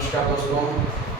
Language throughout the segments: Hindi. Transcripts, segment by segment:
नमस्कार दोस्तों,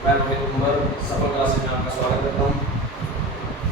मैं रोहित कुमार सफल क्लासेस में आपका स्वागत करता हूँ।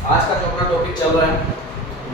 आज का जो अपना टॉपिक चल रहा है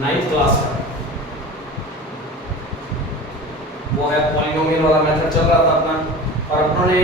9th क्लास का, वो है पॉलिनोमियल वाला मेथड चल रहा था अपना। और अपनों ने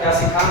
क्या सीखा?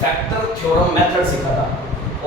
फैक्टर थ्योरम मेथड सीखा था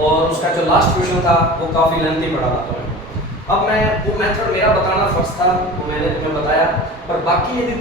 और उसका जो लास्ट क्वेश्चन था वो काफ़ी लेंथी पड़ा था। तो अब मैं वो मेथड मेरा बताना फर्स्ट था, वो मैंने तुम्हें बताया, पर बाकी यदि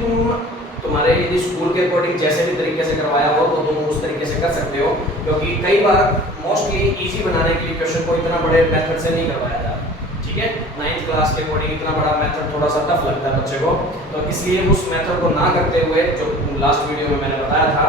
तुम्हारे स्कूल के अकॉर्डिंग जैसे भी तरीके से करवाया हो तो तुम उस तरीके से कर सकते हो, क्योंकि कई बार मोस्टली इजी बनाने के लिए क्वेश्चन को इतना बड़े मेथड से नहीं करवाया जाता। ठीक है, 9th क्लास के अकॉर्डिंग इतना बड़ा मेथड थोड़ा सा टफ लगता है बच्चे को, तो इसलिए उस मेथड को ना करते हुए जो लास्ट वीडियो में मैंने बताया था,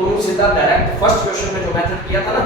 तुम सीधा डायरेक्ट फर्स्ट क्वेश्चन में जो मेथड किया था ना,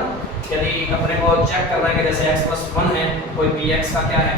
यदि अपने को चेक करना है कि जैसे x+1 है, कोई px का क्या है,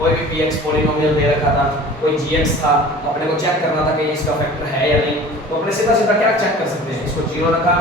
कोई भी px पॉलिनोमियल दे रखा था, कोई gx था, अपने को चेक करना था कि इसका फैक्टर है या नहीं, तो अपने सीधा सीधा क्या चेक कर सकते हैं, इसको 0 रखा,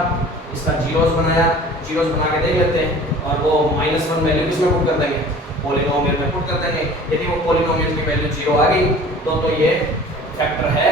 इसका जीरोस बनाया, जीरोस बना के देख लेते हैं और वो -1 वैल्यू इसमें पुट कर देंगे, पॉलिनोमियल में पुट कर देंगे। यदि वो पॉलिनोमियल की वैल्यू 0 आ गई तो ये फैक्टर है,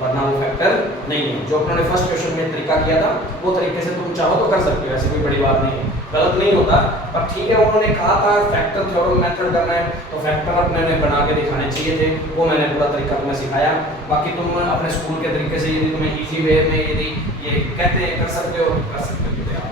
वरना वो फैक्टर नहीं है। जो अपने फर्स्ट क्वेश्चन में तरीका किया था वो तरीके से तुम चाहो तो कर सकते हो, ऐसी कोई बड़ी बात नहीं है, गलत नहीं होता। पर ठीक है, उन्होंने कहा था फैक्टर थ्योरम मेथड करना है तो फैक्टर अपने ने बना के दिखाने चाहिए थे, वो मैंने पूरा तरीका तुम्हें सिखाया। बाकी तुम अपने स्कूल के तरीके से यदि तुम्हें इजी वे में यदि ये कहते हैं कर सकते हो, कर सकते हो आप।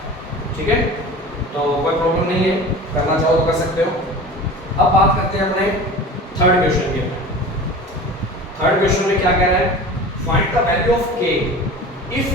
ठीक है, तो कोई प्रॉब्लम नहीं है, करना चाहो तो कर सकते हो। अब बात करते हैं अपने थर्ड क्वेश्चन की। थर्ड क्वेश्चन में क्या कह रहा है? Find the value of k if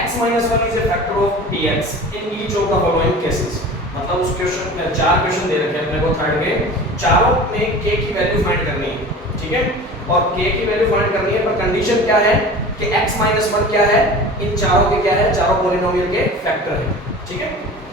x-1 is a factor of px in each of the following cases। मतलब उस क्वेश्चन में 4 क्वेश्चन दे रखे हैं अपने को थर्ड के, चारों में k की वैल्यू फाइंड करनी है। ठीक है, और k की वैल्यू फाइंड करनी है, पर कंडीशन क्या है कि x-1 क्या है, इन चारों के क्या है, चारों पॉलिनोमियल के फैक्टर है। ठीक है,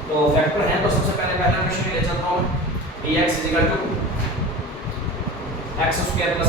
तो फैक्टर है तो सबसे पहले पहला क्वेश्चन ले चलता हूं मैं, px x²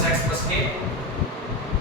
+ x + k।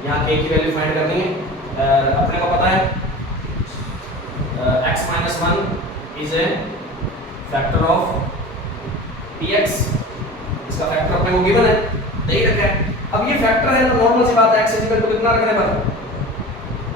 यहाँ k की वैल्यू फाइंड करनी है। अपने को पता है x-1 is a factor of px, इसका फैक्टर अपने को गिवन है, दे ही रखा है। अब ये फैक्टर है तो नॉर्मल सी बात है, x इक्वल टू कितना रखने पर,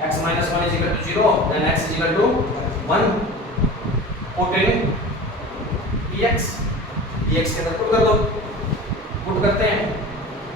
x-1 equal to 0, then x equal to 1, put in px, px के अंदर पुट कर दो, पुट करते हैं।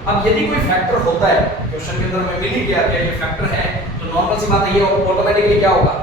अब यदि कोई फैक्टर होता है, क्वेश्चन के अंदर में मिल ही गया कि ये फैक्टर है, तो नॉर्मल सी बात है ये ऑटोमेटिकली क्या होगा,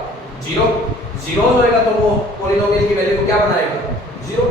0 होएगा, तो वो पॉलिनोमियल की वैल्यू को क्या बनाएगा, 0।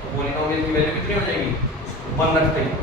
तो पॉलिनोमियल की वैल्यू कितनी हो जाएगी, 1 रखते हैं,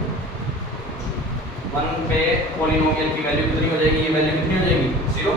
1 पे पॉलिनोमियल की वैल्यू कितनी हो जाएगी, ये वैल्यू कितनी हो जाएगी, 0।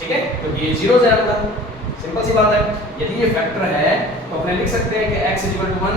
ठीक है, क्योंकि ये 0 से आता है, सिंपल सी बात है। यदि ये फैक्टर है तो अपने लिख सकते हैं कि x = 1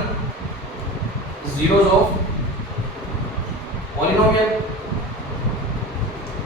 zeros ऑफ पॉलिनोमियल,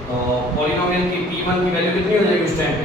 तो पॉलिनोमियल की p1 की वैल्यू कितनी हो जाएगी उस टाइम पे,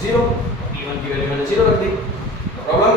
0। p1 की वैल्यू मैंने 0 रख दी, तो प्रॉब्लम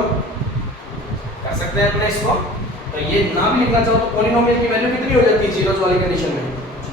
कर सकते हैं अपने इसको। तो ये ना भी लिखना चाहो तो पॉलिनोमियल की वैल्यू कितनी हो जाती है जीरोस वाली कंडीशन में,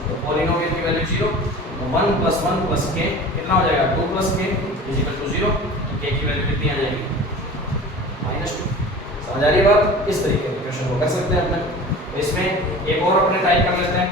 तो पॉलिनोमियल की वैल्यू 0, तो 1 + 1 + k कितना हो जाएगा, 2 + k = 0, तो k की वैल्यू कितनी आ जाएगी, -2। समझ आ रही है बात? इस तरीके के क्वेश्चन को कर सकते हैं अपने। इसमें एक और अपने टाइप कर लेते हैं,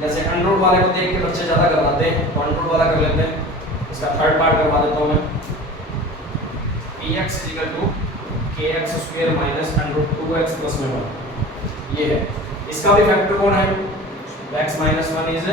जैसे अंडर वाले को देख के बच्चे ज़्यादा करवाते हैं, तो अंडर वाला कर लेते हैं। इसका थर्ड पार्ट करवा देता हूँ मैं, px = kx² - √2x + 1। ये है, इसका भी फैक्टर कौन है, x-1 is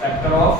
factor of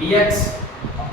px।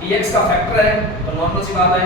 px का फैक्टर है तो नॉर्मल सी बात है,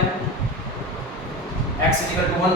x = 1,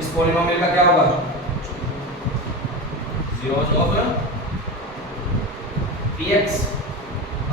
इस पॉलिनोमियल का क्या होगा, zeros ऑफ px।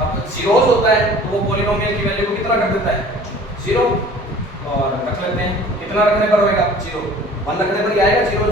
अब zeros होता है तो वो पॉलिनोमियल की वैल्यू को कितना कर देता है, 0, और रख लेते हैं, कितना रखने पर होएगा, 0, 1 रखने पर ही आएगा 0,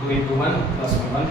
2 × 1 + 1,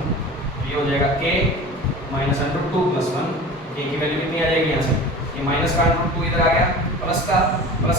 ये हो जाएगा k - √2 + 1, k की वैल्यू कितनी आ जाएगी यहाँ से, ये माइनस का √2 इधर आ गया, प्लस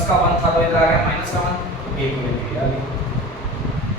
का 1 था तो इधर आ गया -1, k की वैल्यू आ गई।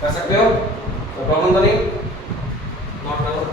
कर सकते हो, तो प्रॉब्लम तो नहीं, नॉट प्रॉब्लम।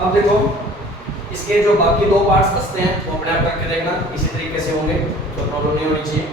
अब देखो इसके जो बाकी 2 पार्ट्स बचते हैं वो अपने आप करके देखना, इसी तरीके से होंगे तो प्रॉब्लम नहीं होनी चाहिए।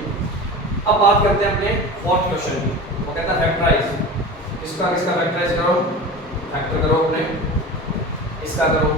अब बात करते हैं अपने फोर्थ क्वेश्चन की। वो कहता है फैक्टराइज, किसका किसका फैक्टराइज करो, फैक्टर करो अपने, इसका करो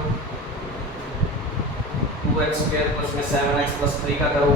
2x स्क्वायर प्लस में 7x प्लस 3 का करो,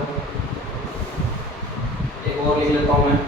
एक और लिख लेता हूँ मैं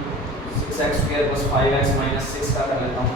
6x square plus 5x minus 6 का कर लेता हूँ।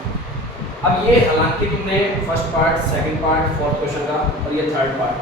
अब ये हालांकि तुमने first part, second part, fourth question का और ये थर्ड पार्ट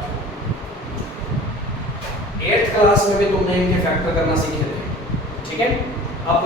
8th क्लास में भी तुमने इनके फैक्टर करना सीखे थे, ठीक है। अब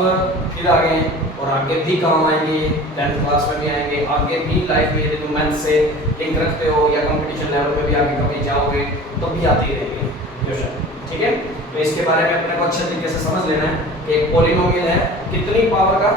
फिर आगे और आगे भी काम आएंगे, 10th क्लास में भी आएंगे, आगे भी लाइफ में यदि तुम मैथ से लिंक रखते हो या कंपटीशन लेवल में भी आगे कभी जाओगे तो भी आती रहेंगे क्वेश्चन, ठीक है। तो इसके बारे में अपने को अच्छे तरीके से समझ लेना है कि एक पॉलिनोमियल है कितनी पावर का,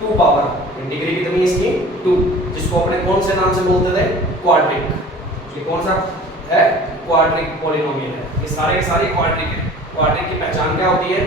2 पावर, डिग्री कितनी है इसकी 2, जिसको अपने कौन से नाम से बोलते थे, क्वाड्रिक। ये कौन सा है, क्वाड्रिक पॉलिनोमियल है, ये सारे के सारे क्वाड्रिक है। क्वाड्रिक की पहचान क्या होती है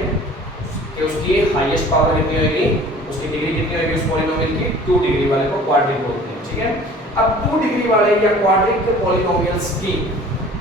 कि उसकी हाईएस्ट पावर कितनी होगी, उसकी डिग्री कितनी होगी उस पॉलिनोमियल की, 2 डिग्री वाले को क्वाड्रिक बोलते हैं, ठीक है। अब 2 डिग्री वाले या क्वाड्रिक पॉलिनोमियल्स की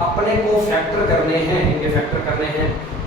अपने को फैक्टर करने हैं, इनके फैक्टर करने हैं,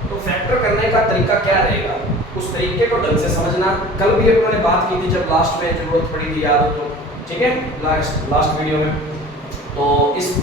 तो फैक्टर करने का तरीका क्या रहेगा, उस तरीके को ढंग से समझना। कल भी अपने ने बात की थी जब लास्ट में जरूरत पड़ी थी, याद हो तो, ठीक है, लास्ट वीडियो में। तो इस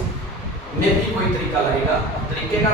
में भी कोई तरीका लगेगा। अब तरीके का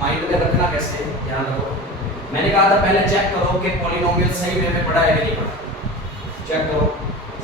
माइंड में रखना कैसे, ध्यान रखो। मैंने कहा था पहले चेक करो कि पॉलिनोमियल सही वे में पढ़ा है कि नहीं पढ़ा, चेक करो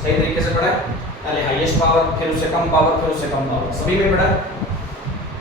सही तरीके से पढ़ा है, पहले हाईएस्ट पावर, फिर उससे कम पावर, फिर उससे कम पावर, सभी में पढ़ा है,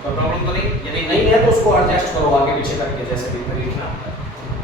तो प्रॉब्लम तो नहीं। यदि नहीं है तो उसको एडजस्ट करो आगे पीछे करके, जैसे भी फिर लिखना होता है,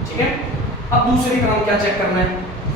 ठीक है। अब दूसरी तरफ क्या चेक करना है,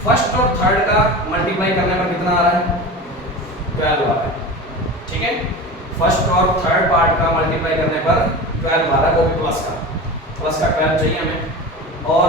फर्स्ट और थर्ड का मल्टीप्लाई करने पर कितना आ रहा है, 12 आ रहा है, ठीक है। फर्स्ट और थर्ड पार्ट का मल्टीप्लाई करने पर 12 आ रहा है, वो भी प्लस का 12 चाहिए हमें। और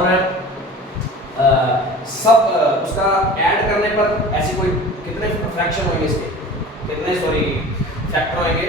सब उसका ऐड करने पर ऐसी कोई कितने फ्रैक्शन होंगे इसके, कितने सॉरी फैक्टर होंगे,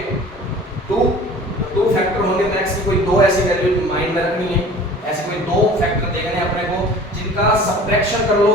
2 फैक्टर होंगे मैक्स की। कोई 2 ऐसी वैल्यू माइंड में रखनी है, ऐसे कोई 2 फैक्टर देखने हैं अपने को जिनका सब्ट्रैक्शन कर लो,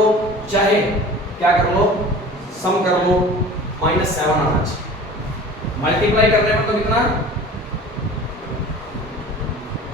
चाहे क्या कर लो, सम कर लो, -7 आना चाहिए। मल्टीप्लाई करने पर तो कितना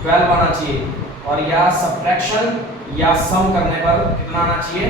12 आना चाहिए, और या सब्ट्रैक्शन या सम करने पर कितना आना चाहिए,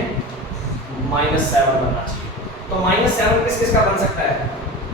-7 बनना चाहिए। तो -7 किस किस का बन सकता है,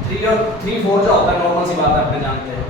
3 और 3 4 जो होता है, नॉर्मल सी बात है, अपने जानते हैं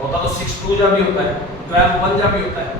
होता तो 6 2 जब भी होता है, 12 1 जब भी होता है,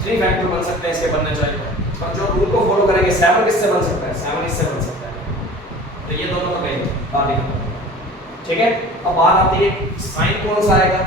3 फैक्टर बन सकते हैं इसके बनने चाहिए। और जो रूल को फॉलो करेंगे 7 किससे बन सकता है, 7 इससे बन सकता है। तो ये दोनों तो गए बात ही, ठीक है। अब बात आती है साइन कौन सा आएगा,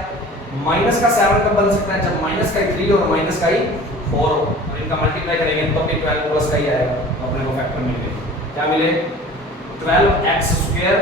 माइनस का 7 कब बन सकता है, जब माइनस का 3 और माइनस का 4 हो, और इनका मल्टीप्लाई करेंगे तो भी 12 प्लस का ही आएगा, तो अपने को फैक्टर मिल गए, क्या मिले 12x स्क्वायर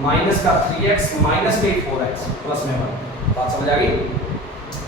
माइनस का 3x माइनस के 4x प्लस में 1। बात समझ आ गई।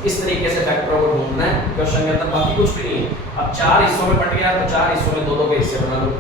इस तरीके से फैक्टरों को ढूंढना है क्वेश्चन के अंदर, बाकी कुछ भी नहीं है। अब 4 हिस्सों में बट गया तो 4 हिस्सों में 2-2 के हिस्से बना लो,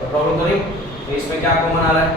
तो प्रॉब्लम तो नहीं। तो इसमें क्या कॉमन आ रहा है,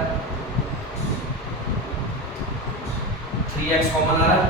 3x कॉमन आ रहा है,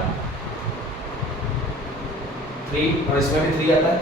3, और इसमें भी 3 आता है।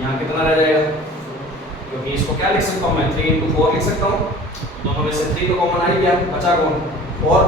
यहाँ कितना रह जाएगा, क्योंकि इसको क्या लिख सकता हूँ मैं, 3 × 4 लिख सकता हूँ, दोनों में से 3 तो कॉमन आ ही गया, बचा कौन, और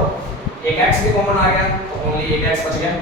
एक x भी कॉमन आ गया, तो ओनली एक x बच गया,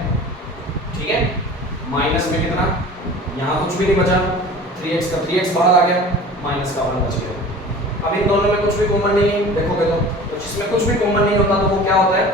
ठीक है। माइनस में कितना, यहाँ कुछ भी नहीं बचा, 3x का 3x बाहर आ गया, माइनस का 1 बच गया। अब इन दोनों में कुछ भी कॉमन नहीं है, देखोगे तो जिसमें कुछ भी कॉमन नहीं होता तो वो क्या होता है,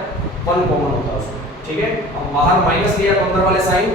1 कॉमन होता है उसमें, ठीक है। अब बाहर माइनस लिया तो अंदर वाले साइन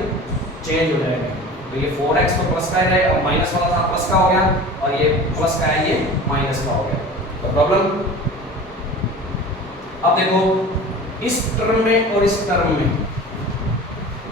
चेंज हो जाएगा, तो ये 4x तो प्लस का ही रहे, और माइनस वाला था प्लस का हो गया, और ये प्लस का है, ये माइनस का हो गया, तो प्रॉब्लम। अब देखो इस टर्म में और इस टर्म में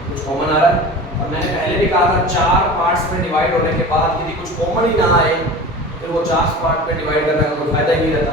कुछ कॉमन आ रहा है, और मैंने पहले भी कहा था 4 पार्ट्स में डिवाइड होने के बाद यदि कुछ कॉमन ही ना आए तो फिर वो 4 पार्ट में डिवाइड करने का कोई फायदा ही नहीं रहता।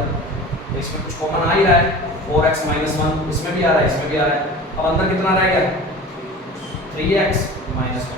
तो इसमें कुछ कॉमन आ ही रहा है, 4x - 1 इसमें भी आ रहा है, इसमें भी आ रहा है। अब अंदर कितना रह गया, 3x - 1,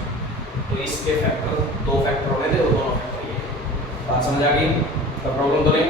तो इसके फैक्टर 2 फैक्टर होने थे, वो दोनों फैक्टर ये। बात समझ आ गई, तो प्रॉब्लम तो नहीं,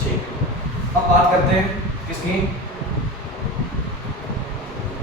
ठीक। अब बात करते हैं किसकी,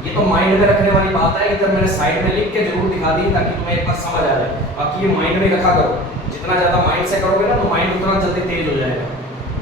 ये तो माइंड में रखने वाली बात है, इधर मैंने साइड में लिख के जरूर दिखा दी ताकि तुम्हें एक बार समझ आ जाए। बाकी ये माइंड में रखा करो, जितना ज़्यादा माइंड से करोगे ना तो माइंड उतना जल्दी तेज हो जाएगा।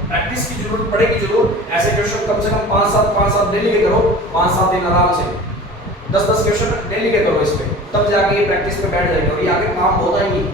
प्रैक्टिस की जरूरत पड़ेगी जरूर, ऐसे क्वेश्चन कम से कम 5-7 डेली के करो, 5-7 दिन आराम से 10-10 क्वेश्चन डेली के करो इस पे, तब जाके ये प्रैक्टिस पे बैठ जाएंगे, और ये आगे काम बहुत आएंगी,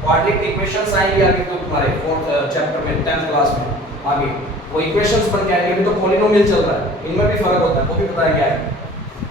क्वाड्रिक इक्वेशंस आएंगी आगे तो तुम्हारे 4th चैप्टर में 10th क्लास में आगे वो इक्वेशंस बन के आएंगे। अभी तो पॉलिनोमियल चल रहा है, इनमें भी फर्क होता है, वो भी बताएंगे आगे,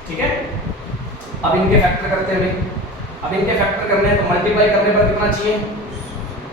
ठीक है। अब इनके फैक्टर करते हैं भाई। अब इनके फैक्टर करने हैं तो मल्टीप्लाई करने पर कितना चाहिए,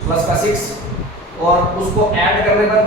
प्लस का 6, और उसको ऐड करने पर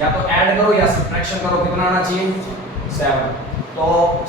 या तो ऐड करो या सब्ट्रैक्शन करो, कितना आना चाहिए 7। तो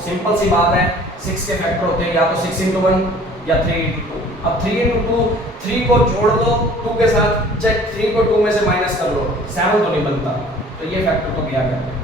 सिंपल सी बात है, 6 के फैक्टर होते हैं या तो 6 × 1 या 3 × 2। अब 3 × 2, 3 को जोड़ दो 2 के साथ, चाहे 3 को 2 में से माइनस कर लो, 7 तो नहीं बनता, तो ये फैक्टर तो क्या कहते हैं,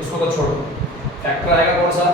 इसको तो छोड़ो। फैक्टर आएगा कौन सा,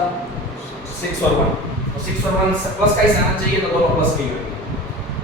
6 और 1। तो 6 और 1 प्लस का ही साइन चाहिए, तो दोनों प्लस नहीं होंगे।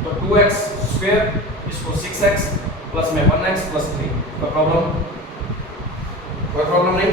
तो 2x², इसको 6x प्लस में 1x प्लस 3। कोई प्रॉब्लम नहीं,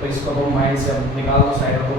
तो इसको तो माइंड से निकाल दो, साइड रखो।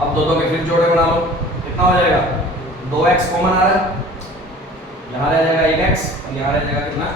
अब दो के फिर जोड़े बना लो, कितना हो जाएगा, 2x कॉमन आ रहा है, यहाँ रह जाएगा 1x और यहाँ रह जाएगा कितना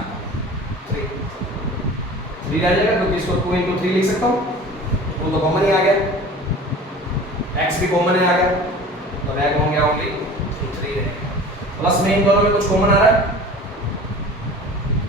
3 रह जाएगा, क्योंकि इसको 2 × 3 लिख सकता हूँ, 2 तो कॉमन ही आ गया, x भी कॉमन ही आ गया, तो बैक हो गया ओनली 3 रहेगा। प्लस में इन दोनों में कुछ कॉमन आ रहा है,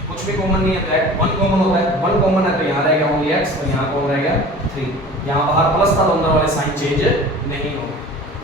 कुछ भी कॉमन नहीं है, तो 1 कॉमन होता है, 1 कॉमन है तो यहाँ रहेगा ओनली x और यहाँ कौन रहेगा 3। यहाँ बाहर प्लस था तो अंदर वाले साइन चेंज नहीं होंगे।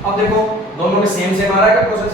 अब देखो दोनों में सेम आ रहा है क्या प्रोसेस,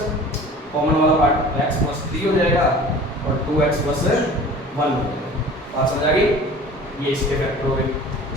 कॉमन वाला पार्ट, तो x प्लस 3 हो जाएगा और 2x प्लस 1 हो जाएगा। बात समझ आ गई, ये इसके फैक्टर हो गए,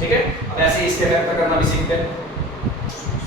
ठीक है। अब ऐसे ही इसके फैक्टर करना भी सीखते हैं,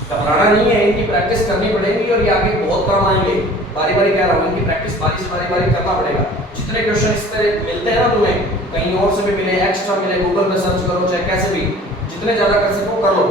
घबराना नहीं है, इनकी प्रैक्टिस करनी पड़ेगी और ये आगे बहुत काम आएंगे। बारी बारी कह रहा हूँ, इनकी प्रैक्टिस बारी से बारी करना पड़ेगा। जितने क्वेश्चन इस तरह मिलते हैं ना तुम्हें, कहीं और से भी मिले, एक्स्ट्रा मिले, गूगल पे सर्च करो, चाहे कैसे भी, जितने ज़्यादा कर सको कर लो,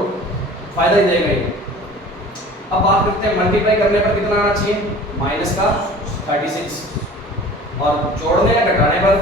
फायदा ही देगा ये। अब बात करते हैं मल्टीप्लाई करने पर कितना आना चाहिए, माइनस का 36, और जोड़ने या घटाने पर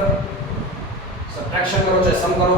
सब्ट्रैक्शन करो चाहे सम करो,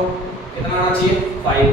कितना आना चाहिए 5।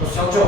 तो सोचो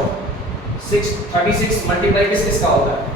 36 मल्टीप्लाई किस किस का होता है,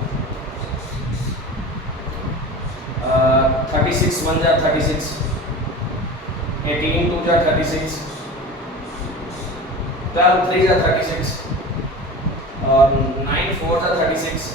36 1 जा 36, 18 2 जा 36, 12 3 जा 36, और 9 4 जा 36,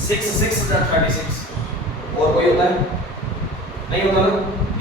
6 6 जा 36। और कोई होता है, नहीं होता ना,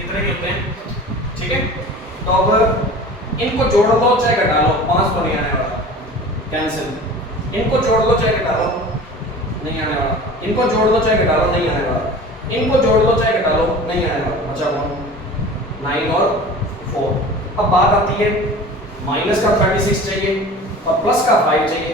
इतने ही होते हैं, ठीक है। तो अब इनको जोड़ लो चाहे घटा लो, 5 तो नहीं आने वाला, कैंसिल। इनको जोड़ लो चाहे घटा लो, नहीं आने वाला। इनको जोड़ लो चाहे घटा लो, नहीं आने वाला। इनको जोड़ लो चाहे घटा लो, नहीं आने वाला। अच्छा कौन, 9 और 4। अब बात आती है माइनस का 36 चाहिए और प्लस का 5 चाहिए।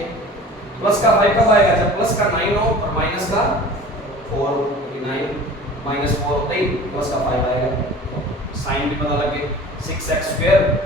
प्लस का 5 कब आएगा, जब प्लस का 9 हो और माइनस का 4, 9 माइनस 4 होता ही प्लस का 5 आएगा। साइन भी पता लगे, 6x²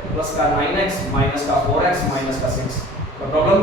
प्लस का 9x माइनस का 4x माइनस का 6। कोई प्रॉब्लम,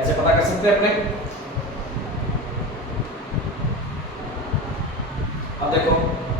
ऐसे पता कर सकते हैं अपने। अब देखो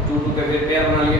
2 2 के फिर पेयर बना लिए,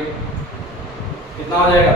कितना हो जाएगा,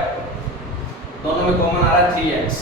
दोनों में कॉमन आ रहा है 3x,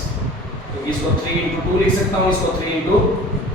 क्योंकि इसको 3 × 2 लिख सकता हूँ, इसको 3 ×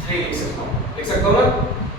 3 लिख सकता हूँ, लिख सकता हूँ ना।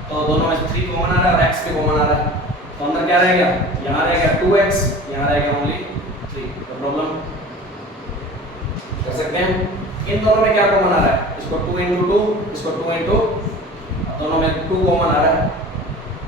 तो दोनों में 3 कॉमन आ रहा है और x भी कॉमन आ रहा है, तो अंदर क्या रहेगा, यहाँ रहेगा 2x, यहाँ रहेगा ओनली 3। तो प्रॉब्लम कर सकते हैं। इन दोनों में क्या कॉमन आ रहा है, इसको 2 × 2, इसको 2 × दोनों में 2 कॉमन आ रहा है,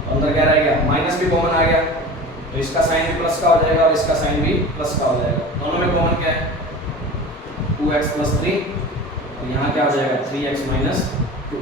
तो अंदर क्या रहेगा, माइनस भी कॉमन आ गया, तो इसका साइन भी प्लस का हो जाएगा और इसका साइन भी प्लस का हो जाएगा। दोनों में कॉमन क्या है, 2x + 3, और यहाँ क्या हो जाएगा 3x - 2,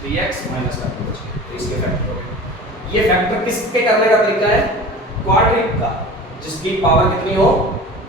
3x - 2। तो इसके फैक्टर हो गए। ये फैक्टर किसके करने का तरीका है, क्वाड्रिक का, जिसकी पावर कितनी हो,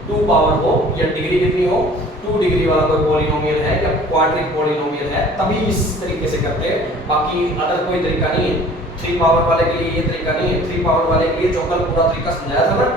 2 पावर हो, या डिग्री कितनी हो, 2 डिग्री वाला कोई पॉलिनोमियल है या क्वाड्रिक पॉलिनोमियल है, तभी इस तरीके से करते हैं। बाकी अदर कोई तरीका नहीं है। 3 पावर वाले के लिए ये तरीका नहीं है। 3 पावर वाले के लिए जो कल पूरा तरीका समझाया था ना,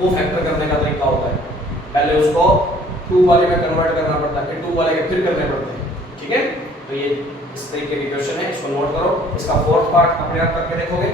वो फैक्टर करने का तरीका होता है। पहले उसको 2 वाले में कन्वर्ट करना पड़ता है, फिर 2 वाले के फिर करने पड़ते हैं, ठीक है। तो ये इस तरीके की क्वेश्चन है, इसको नोट करो। इसका 4th पार्ट अपने आप करके देखोगे।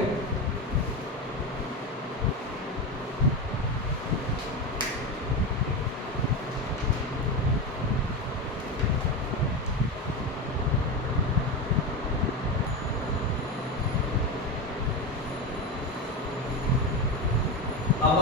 अब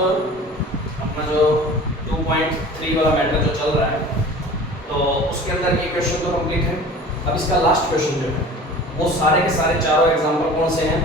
अपना जो 2.3 वाला मैटर जो चल रहा है, तो उसके अंदर ये क्वेश्चन तो कंप्लीट है। अब इसका लास्ट क्वेश्चन जो है, वो सारे के सारे चारों एग्जांपल कौन से हैं,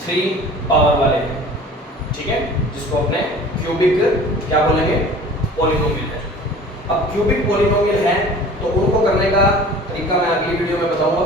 3 पावर वाले हैं। ठीक है, जिसको अपने क्यूबिक क्या बोलेंगे, पॉलिनोमियल है। अब क्यूबिक पॉलिनोमियल है तो उनको करने का तरीका मैं अगली वीडियो में बताऊंगा,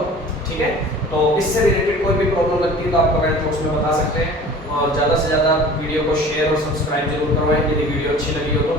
ठीक है। तो इससे रिलेटेड कोई भी प्रॉब्लम लगती है तो आप कमेंट बॉक्स में बता सकते हैं, और ज़्यादा से ज़्यादा वीडियो को शेयर और सब्सक्राइब जरूर करवाएं यदि वीडियो अच्छी लगी हो तो,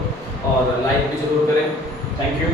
और लाइक भी जरूर करें। Thank you.